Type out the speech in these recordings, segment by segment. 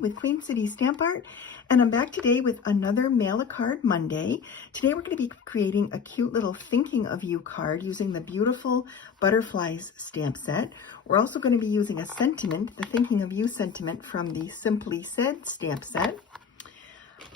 with Queen City Stamp Art, and I'm back today with another Mail a Card Monday. Today we're going to be creating a cute little Thinking of You card using the beautiful Butterflies stamp set. We're also going to be using a sentiment, the Thinking of You sentiment from the Simply Said stamp set.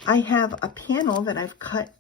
I have a panel that I've cut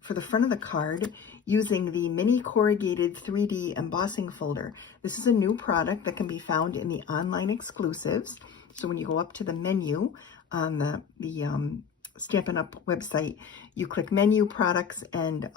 for the front of the card using the mini corrugated 3D embossing folder. This is a new product that can be found in the online exclusives. So when you go up to the menu on the Stampin' Up website, you click menu products, and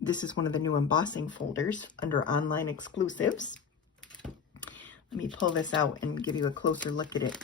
this is one of the new embossing folders under online exclusives. Let me pull this out and give you a closer look at it.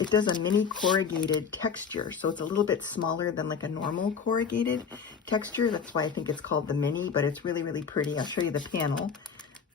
It does a mini corrugated texture, so it's a little bit smaller than like a normal corrugated texture. That's why I think it's called the mini, but it's really, really pretty. I'll show you the panel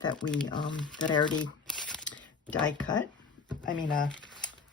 that that I already die cut.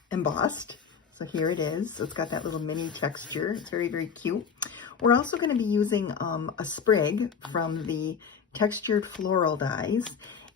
Embossed. So here it is. So it's got that little mini texture. It's very, very cute. We're also going to be using a sprig from the textured floral dies.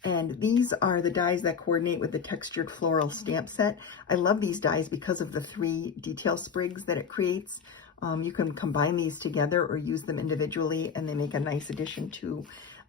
And these are the dies that coordinate with the textured floral stamp set. I love these dies because of the 3 detail sprigs that it creates. You can combine these together or use them individually, and they make a nice addition to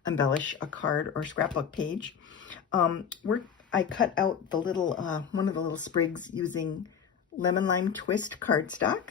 embellish a card or scrapbook page. I cut out the little one of the little sprigs using lemon lime twist cardstock.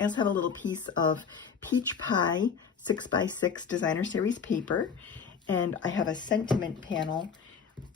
I also have a little piece of peach pie 6x6 designer series paper. And I have a sentiment panel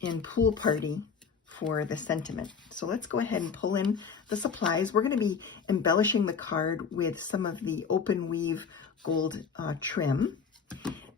in Pool Party for the sentiment. So let's go ahead and pull in the supplies. We're going to be embellishing the card with some of the open weave gold trim.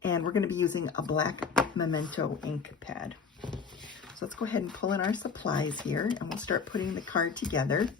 And we're going to be using a black Memento ink pad. So let's go ahead and pull in our supplies here, and we'll start putting the card together.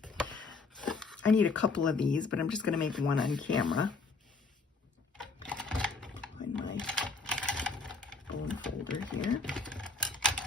I need a couple of these, but I'm just going to make one on camera. Find my bone folder here.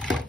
Give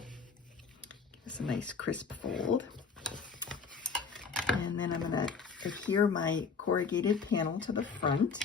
us a nice crisp fold. And then I'm going to adhere my corrugated panel to the front.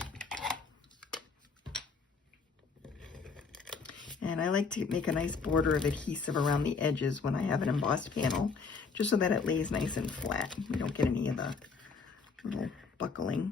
And I like to make a nice border of adhesive around the edges when I have an embossed panel, just so that it lays nice and flat. We don't get any of the little buckling.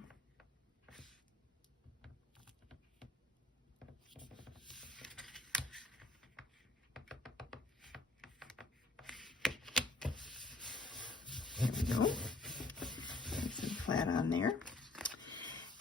There we go. Nice and flat on there.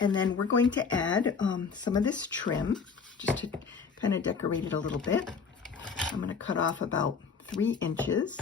And then we're going to add some of this trim just to kind of decorate it a little bit. I'm going to cut off about 3 inches.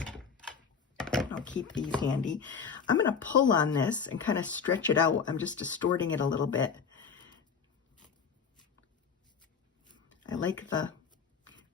I'll keep these handy. I'm going to pull on this and kind of stretch it out. I'm just distorting it a little bit. I like the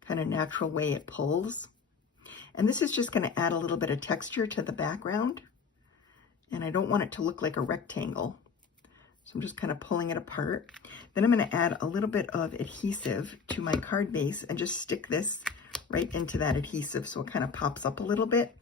kind of natural way it pulls. And this is just going to add a little bit of texture to the background. And I don't want it to look like a rectangle. So I'm just kind of pulling it apart. Then I'm going to add a little bit of adhesive to my card base and just stick this right into that adhesive so it kind of pops up a little bit.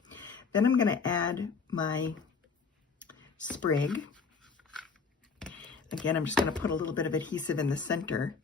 Then I'm going to add my sprig. Again, I'm just going to put a little bit of adhesive in the center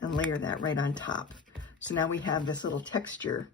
and layer that right on top. So now we have this little texture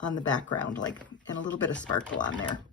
on the background, and a little bit of sparkle on there.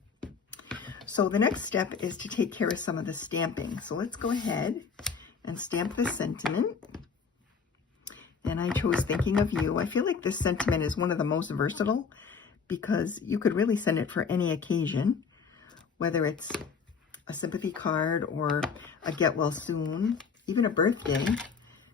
So the next step is to take care of some of the stamping. So let's go ahead and stamp this sentiment. And I chose Thinking of You. I feel like this sentiment is one of the most versatile because you could really send it for any occasion, whether it's a sympathy card or a get well soon, even a birthday.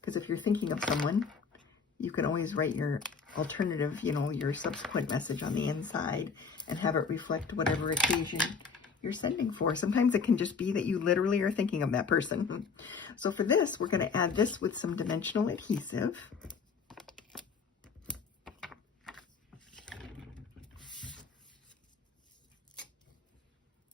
Because if you're thinking of someone, you can always write your alternative, your subsequent message on the inside and have it reflect whatever occasion you're sending for. Sometimes it can just be that you literally are thinking of that person. So for this, we're going to add this with some dimensional adhesive.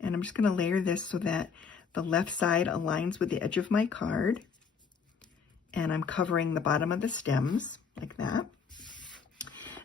And I'm just going to layer this so that the left side aligns with the edge of my card. And I'm covering the bottom of the stems like that.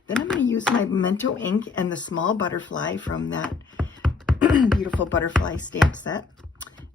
Then I'm going to use my Memento ink and the small butterfly from that beautiful butterfly stamp set.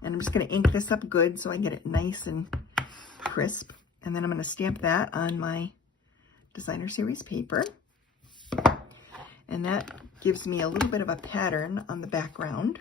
And I'm just going to ink this up good so I get it nice and crisp. And then I'm going to stamp that on my designer series paper. And that gives me a little bit of a pattern on the background.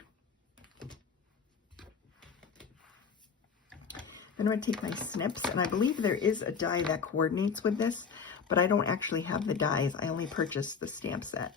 Then I'm going to take my snips, and I believe there is a die that coordinates with this, but I don't actually have the dies. I only purchased the stamp set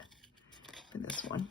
for this one.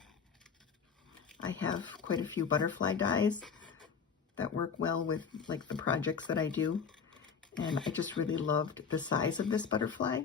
I have quite a few butterfly dies that work well with like the projects that I do, and I just really loved the size of this butterfly.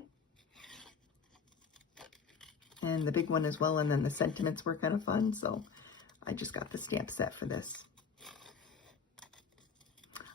And the big one as well, and then the sentiments were kind of fun, so I just got the stamp set for this.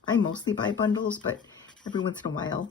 I mostly buy bundles, but every once in a while,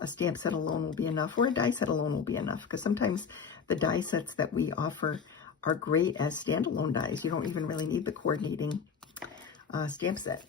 a stamp set alone will be enough, or a die set alone will be enough, because sometimes the die sets that we offer are great as standalone dies. You don't even really need the coordinating stamp set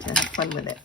to have fun with it.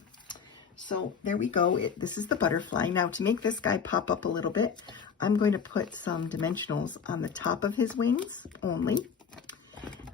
So there we go. This is the butterfly. Now to make this guy pop up a little bit, I'm going to put some dimensionals on the top of his wings only.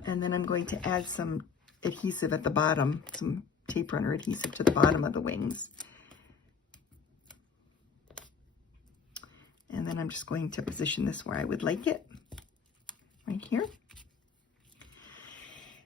And then I'm going to add some adhesive at the bottom, some tape runner adhesive to the bottom of the wings. And then I'm just going to position this where I would like it, right here.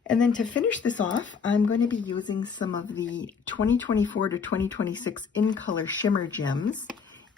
And then to finish this off, I'm going to be using some of the 2024 to 2026 in color shimmer gems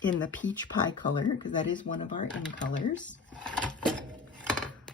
in the peach pie color, because that is one of our in colors.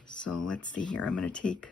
So let's see here. I'm going to take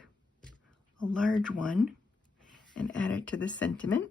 a large one and add it to the sentiment.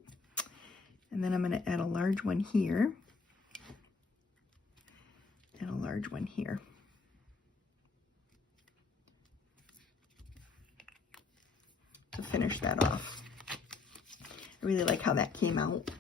And then I'm going to add a large one here and a large one here. To finish that off. I really like how that came out.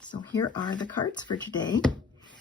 So here are the cards for today.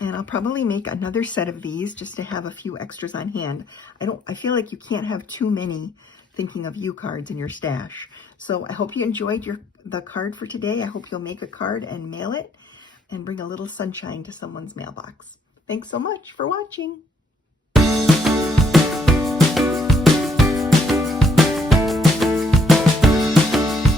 And I'll probably make another set of these just to have a few extras on hand. I feel like you can't have too many thinking of you cards in your stash. So I hope you enjoyed the card for today. I hope you'll make a card and mail it and bring a little sunshine to someone's mailbox. Thanks so much for watching.